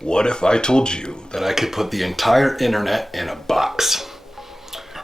What if I told you that I could put the entire internet in a box?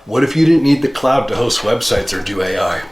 What if you didn't need the cloud to host websites or do AI?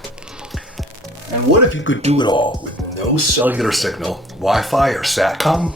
And what if you could do it all with no cellular signal, Wi-Fi or SATCOM?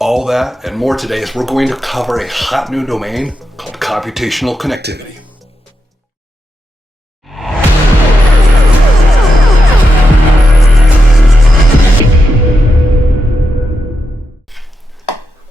All that and more today as we're going to cover a hot new domain called computational connectivity.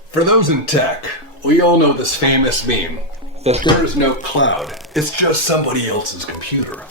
For those in tech, we all know this famous meme that there is no cloud, it's just somebody else's computer.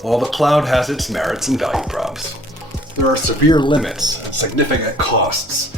While the cloud has its merits and value props, there are severe limits and significant costs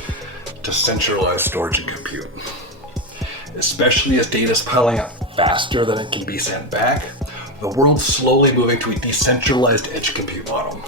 to centralized storage and compute. Especially as data is piling up faster than it can be sent back, the world's slowly moving to a decentralized edge compute model.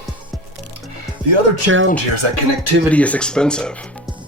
The other challenge here is that connectivity is expensive.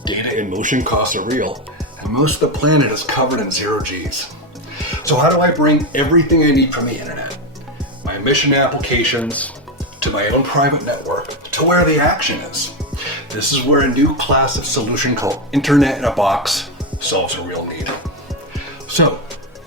Data in motion costs are real, and most of the planet is covered in zero Gs. So how do I bring everything I need from the internet, my mission applications, to my own private network, to where the action is? This is where a new class of solution called Internet in a Box solves a real need. So,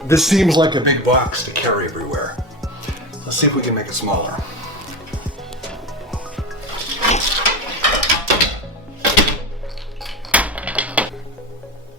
this seems like a big box to carry everywhere. Let's see if we can make it smaller.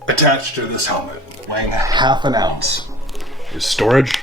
Attached to this helmet, weighing half an ounce, is storage,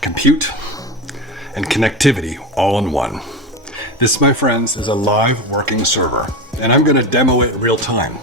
compute, and connectivity all in one. This, my friends, is a live working server, and I'm going to demo it real time.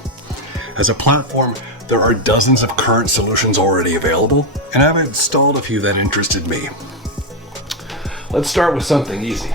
As a platform, there are dozens of current solutions already available, and I've installed a few that interested me. Let's start with something easy.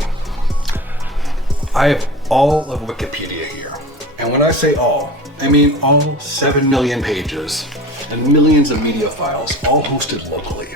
I have all of Wikipedia here, and when I say all, I mean all 7 million pages and millions of media files, all hosted locally.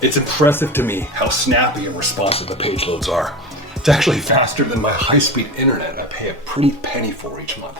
It's impressive to me how snappy and responsive the page loads are. It's actually faster than my high-speed internet I pay a pretty penny for each month.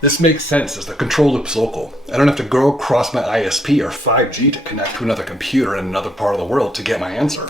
This makes sense as the control loop's local. I don't have to go across my ISP or 5G to connect to another computer in another part of the world to get my answer.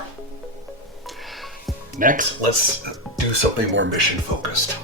Next, let's do something more mission-focused.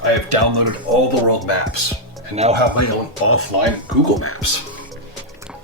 I have downloaded all the world maps and now have my own offline Google Maps.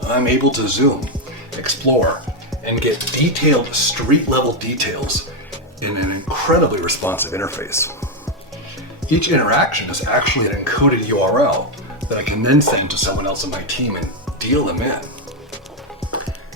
I'm able to zoom, explore, and get detailed street-level details in an incredibly responsive interface. Each interaction is actually an encoded URL that I can then send to someone else on my team and deal them in.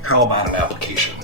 How about an application?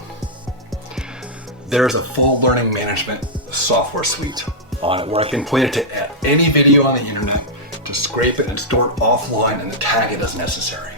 There's a full learning management software suite on it where I can point it to any video on the internet, to scrape it and store it offline and tag it as necessary.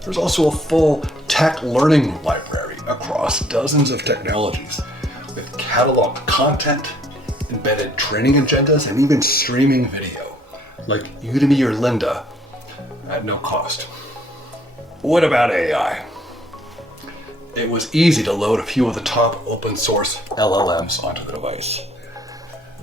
There's also a full tech learning library across dozens of technologies with cataloged content, embedded training agendas, and even streaming video, like Udemy or Lynda, at no cost. What about AI? It was easy to load a few of the top open source LLMs onto the device.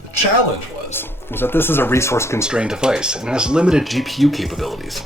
The challenge was that this is a resource-constrained device and has limited GPU capabilities.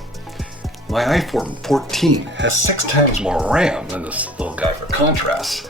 My iPhone 14 has 6 times more RAM than this little guy for contrast.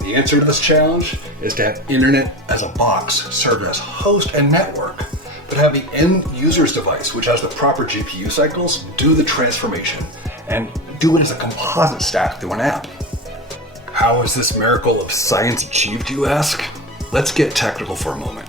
The answer to this challenge is to have Internet as a box serve as host and network, but have the end user's device, which has the proper GPU cycles, do the transformation and do it as a composite stack through an app. How is this miracle of science achieved, you ask? Let's get technical for a moment.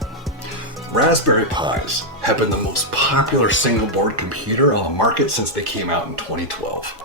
Raspberry Pis have been the most popular single-board computer on the market since they came out in 2012.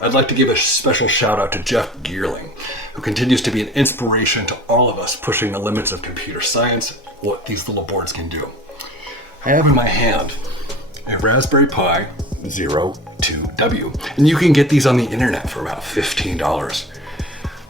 I'd like to give a special shout out to Jeff Geerling, who continues to be an inspiration to all of us pushing the limits of computer science, what these little boards can do. I have in my hand a Raspberry Pi 02W, and you can get these on the internet for about $15.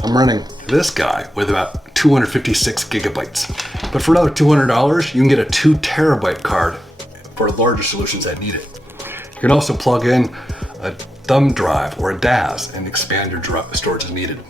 I'm running this guy with about 256 gigabytes. But for another $200, you can get a 2 terabyte card for larger solutions that need it. You can also plug in a thumb drive or a DAS and expand your storage as needed.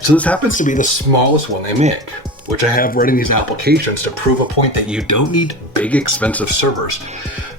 So this happens to be the smallest one they make, which I have running these applications to prove a point that you don't need big expensive servers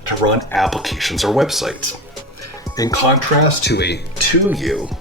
to run applications or websites. In contrast to a 2U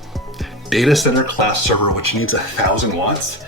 data center class server, which needs 1,000 watts,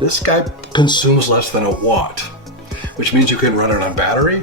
this guy consumes less than a watt, which means you can run it on battery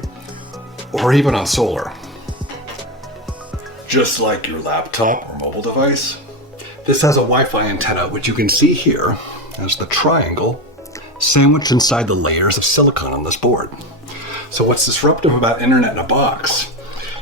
or even on solar. Just like your laptop or mobile device, this has a Wi-Fi antenna, which you can see here as the triangle sandwiched inside the layers of silicon on this board. So what's disruptive about internet in a box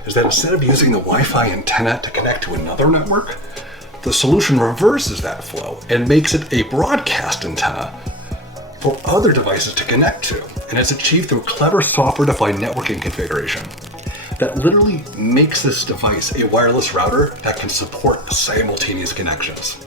is that instead of using the Wi-Fi antenna to connect to another network, the solution reverses that flow and makes it a broadcast antenna for other devices to connect to. And it's achieved through clever software-defined networking configuration that literally makes this device a wireless router that can support simultaneous connections.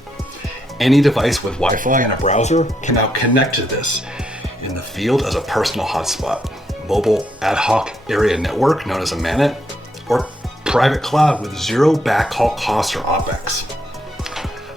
Any device with Wi-Fi and a browser can now connect to this in the field as a personal hotspot, mobile ad hoc area network known as a MANET, or private cloud with zero backhaul costs or OpEx.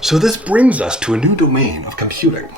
So this brings us to a new domain of computing.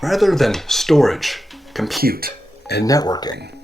Rather than storage, compute, and networking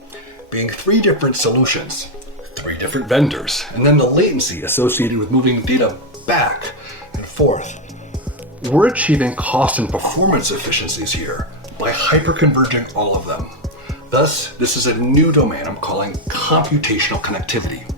being three different solutions, three different vendors, and then the latency associated with moving data back and forth, we're achieving cost and performance efficiencies here by hyper-converging all of them. Thus, this is a new domain I'm calling computational connectivity.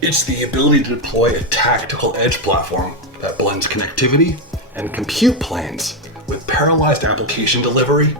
It's the ability to deploy a tactical edge platform that blends connectivity and compute planes with parallelized application delivery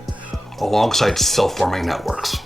alongside self-forming networks.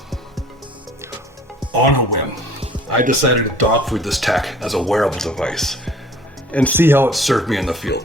On a whim, I decided to dog food this tech as a wearable device and see how it served me in the field.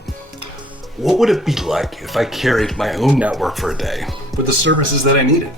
What would it be like if I carried my own network for a day with the services that I needed?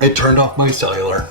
I turned off my cellular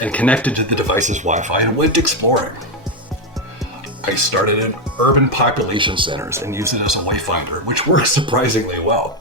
and connected to the device's Wi-Fi and went exploring. I started in urban population centers and used it as a wayfinder, which works surprisingly well.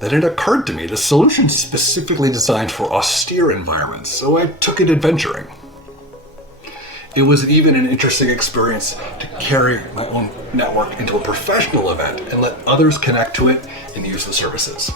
Then it occurred to me the solution's specifically designed for austere environments, so I took it adventuring. It was even an interesting experience to carry my own network into a professional event and let others connect to it and use the services.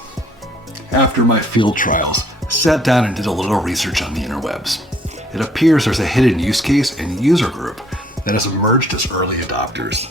After my field trials, I sat down and did a little research on the interwebs. It appears there's a hidden use case and user group that has emerged as early adopters.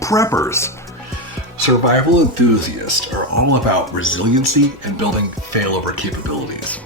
Preppers. Survival enthusiasts are all about resiliency and building failover capabilities.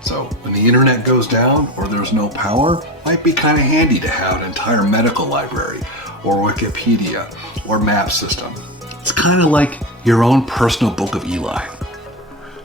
So when the internet goes down or there's no power, it might be kind of handy to have an entire medical library or Wikipedia or map system. It's kind of like your own personal book of Eli.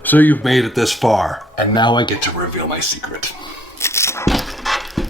So you've made it this far, and now I get to reveal my secret.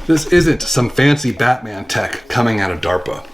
This isn't some fancy Batman tech coming out of DARPA.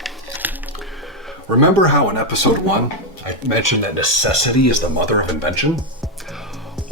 Remember how in episode 1, I mentioned that necessity is the mother of invention?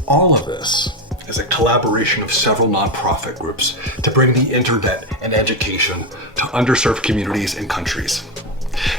All of this is a collaboration of several nonprofit groups to bring the internet and education to underserved communities and countries.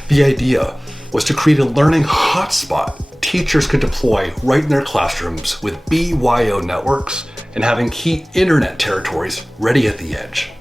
The idea was to create a learning hotspot teachers could deploy right in their classrooms with BYO networks and having key internet territories ready at the edge.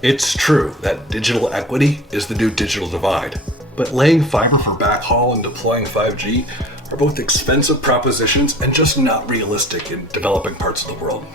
It's true that digital equity is the new digital divide, but laying fiber for backhaul and deploying 5G are both expensive propositions and just not realistic in developing parts of the world.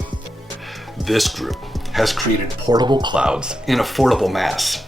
This group has created portable clouds in affordable mass,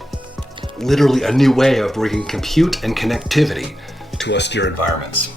literally a new way of bringing compute and connectivity to austere environments.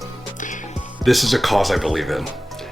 This is a cause I believe in,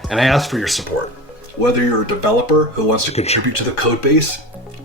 and I ask for your support. Whether you're a developer who wants to contribute to the code base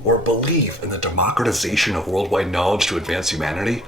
or believe in the democratization of worldwide knowledge to advance humanity,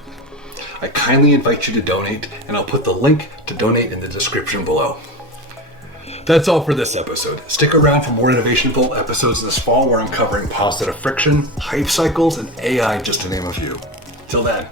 I kindly invite you to donate, and I'll put the link to donate in the description below. That's all for this episode. Stick around for more innovation-filled episodes this fall where I'm covering positive friction, hype cycles, and AI, just to name a few. Till then.